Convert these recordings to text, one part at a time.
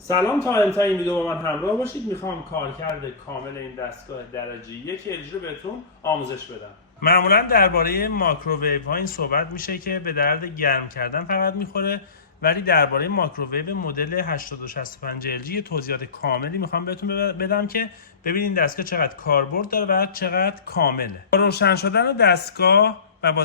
سلام، تا انتهای این ویدیو با من همراه باشید. میخوام کارکرد کامل این دستگاه درجه 1 LG رو بهتون آموزش بدم. معمولا درباره ماکروویو ها این صحبت میشه که به درد گرم کردن فقط میخوره، ولی درباره ماکروویو مدل 8265 LG یه توضیحات کاملی میخوام بهتون بدم که ببینید دستگاه چقدر کاربرد داره و چقدر کامله. با روشن شدن دستگاه و با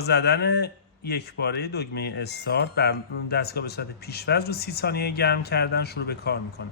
زدن یک باره دکمه استارت بر دستگاه به صورت پیش‌فرض رو 30 ثانیه گرم کردن شروع به کار میکنه.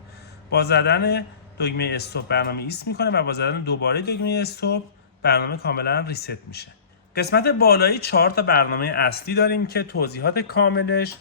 با زدن دکمه استاپ برنامه ایست میکنه و با زدن دوباره دکمه استاپ برنامه کاملا ریست میشه. قسمت بالایی 4 تا برنامه اصلی داریم که توضیحات کاملش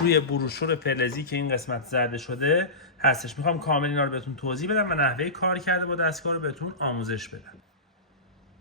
روی بروشور فلزی که این قسمت زده شده هستش. میخوام کامل اینا رو بهتون توضیح بدم و نحوه کار کرده با دستگاه رو بهتون آموزش بدم.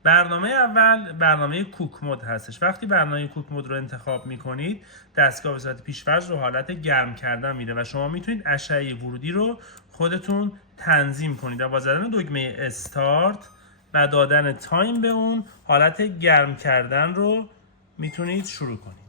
برنامه اول برنامه کوک مود هستش. وقتی برنامه کوک مود رو انتخاب میکنید دستگاه به صورت پیش‌فرض رو حالت گرم کردن میده و شما میتونید اشعه ورودی رو خودتون تنظیم کنید و با زدن دکمه استارت و دادن تایم به اون حالت گرم کردن رو میتونید شروع کنید.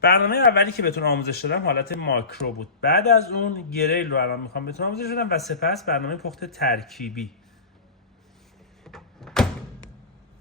برنامه اولی که بهتون آموزش دادم حالت ماکرو بود. بعد از اون گریل رو الان میخوام بهتون آموزش بدم و سپس برنامه پخت ترکیبی.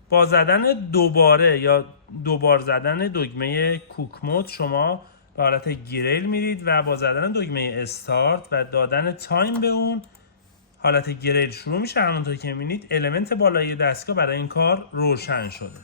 با زدن دوبار زدن دکمه کوک مود شما به حالت گریل میرید و با زدن دکمه استارت و دادن تایم به اون حالت گریل شروع میشه. همونطور که میبینید المنت بالایی دستگاه برای این کار روشن شده.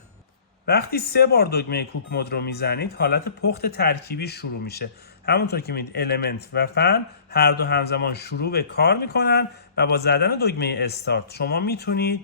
وقتی 3 بار دکمه کوک مود رو میزنید حالت پخت ترکیبی شروع میشه. همونطور که میبینید المنت و فن هر دو همزمان شروع به کار میکنن و با زدن دکمه استارت شما میتونید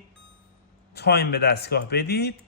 تایم به دستگاه بدید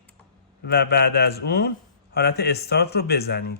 و بعد از اون حالت استارت رو بزنید.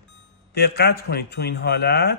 دقت کنید تو این حالت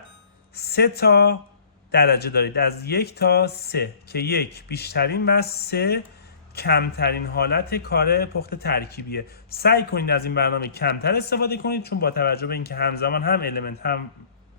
3 تا درجه دارید، از 1 تا 3 که 1 بیشترین و 3 کمترین حالت کار پخت ترکیبیه. سعی کنید از این برنامه کمتر استفاده کنید چون با توجه به اینکه همزمان هم المنت هم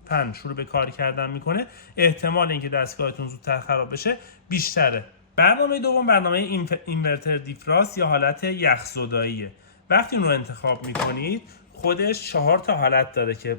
فن شروع به کار کردن میکنه احتمال اینکه دستگاهتون زودتر خراب بشه بیشتره. برنامه دوم برنامه اینورتر دیفراست یا حالت یخزداییه. وقتی اون رو انتخاب میکنید خودش 4 تا حالت داره که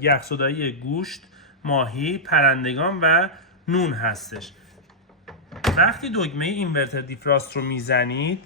یخزدایی گوشت، ماهی، پرندگان و نون هستش. وقتی دکمه اینورتر دیفراست رو میزنید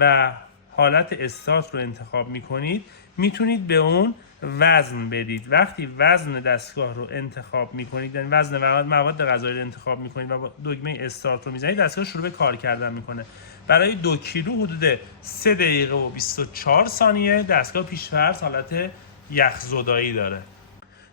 و حالت استارت رو انتخاب میکنید میتونید به اون وزن بدید. وقتی وزن دستگاه رو انتخاب میکنید یعنی وزن مواد غذایی رو انتخاب میکنید و با دکمه استارت رو میزنید دستگاه شروع به کار کردن میکنه. برای 2 کیلو حدود 3 دقیقه و 24 ثانیه دستگاه پیش‌فرض حالت یخزدایی داره.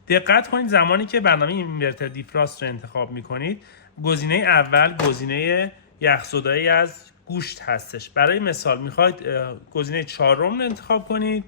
دقت کنید زمانی که برنامه اینورتر دیفراست رو انتخاب میکنید گزینه اول گزینه یخزدایی از گوشت هستش. برای مثال میخواید گزینه 4 رو انتخاب کنید،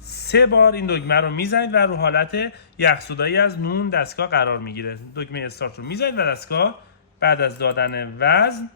3 بار این دکمه رو میزنید و رو حالت یخزدایی از نون دستگاه قرار میگیره. دکمه استارت رو میزنید و دستگاه بعد از دادن وزن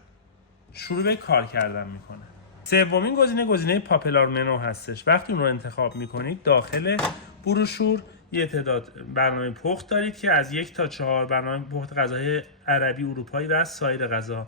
شروع به کار کردن میکنه. سومین گزینه پاپولار منو هستش. وقتی اون رو انتخاب میکنید داخل بروشور یه تعداد برنامه پخت دارید که از 1 تا 4 برنامه پخت غذاهای عربی، اروپایی و سایر غذاها.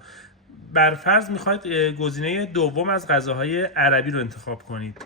بر فرض میخواید گزینه دوم از غذاهای عربی رو انتخاب کنید.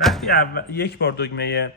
وقتی یک بار دکمه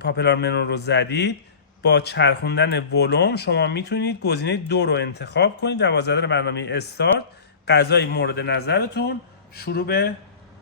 پاپولار منو رو زدید با چرخوندن ولوم شما میتونید گزینه 2 رو انتخاب کنید و با زدن برنامه استارت غذای مورد نظرتون شروع به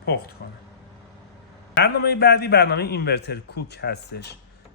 پخت کنه. برنامه بعدی برنامه اینورتر کوک هستش.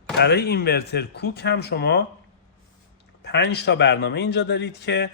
برای اینورتر کوک هم شما 5 تا برنامه اینجا دارید که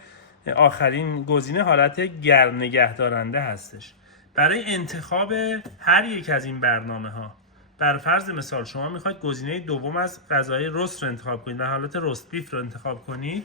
آخرین گزینه حالت گرم نگه دارنده هستش. برای انتخاب هر یک از این برنامه ها بر فرض مثال شما میخواید گزینه دوم از غذای رست رو انتخاب کنید و حالت رست بیف رو انتخاب کنید.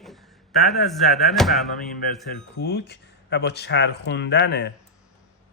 بعد از زدن برنامه اینورتر کوک و با چرخوندن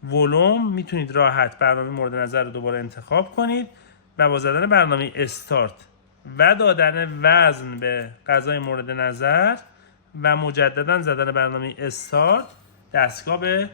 ولوم میتونید راحت برنامه مورد نظر رو دوباره انتخاب کنید و با زدن برنامه استارت و دادن وزن به غذای مورد نظر و مجددا زدن برنامه استارت دستگاه به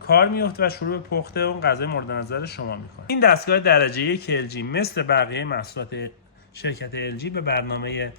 کار میفته و شروع به پخت اون غذای مورد نظر شما میکنه. این دستگاه درجه 1 LG مثل بقیه محصولات شرکت LG به برنامه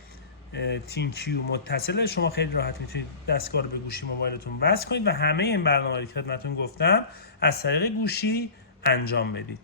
تینکیو متصله. شما خیلی راحت میتونید دستگاه رو به گوشی موبایلتون وصل کنید و همه این برنامه‌ها که خدمتتون گفتم از طریق گوشی انجام بدید.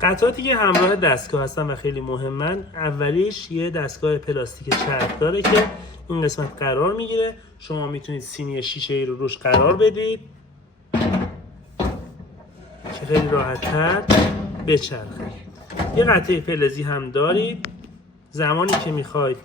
قطعاتی که همراه دستگاه هستن و خیلی مهمن، اولیش یه دستگاه پلاستیک چرخ داره که این قسمت قرار میگیره. شما میتونید سینی شیشه‌ای رو روش قرار بدید که خیلی راحت‌تر بچرخه. یه قطعه فلزی هم دارید. زمانی که میخواید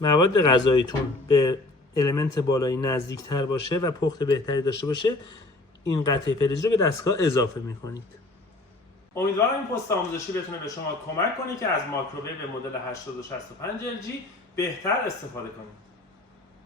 مواد غذاییتون به المنت بالایی نزدیکتر باشه و پخت بهتری داشته باشه، این قطعه فلزی رو به دستگاه اضافه میکنید. امیدوارم این پست آموزشی بتونه به شما کمک کنه که از مایکروویو مدل 8065 LG بهتر استفاده کنید.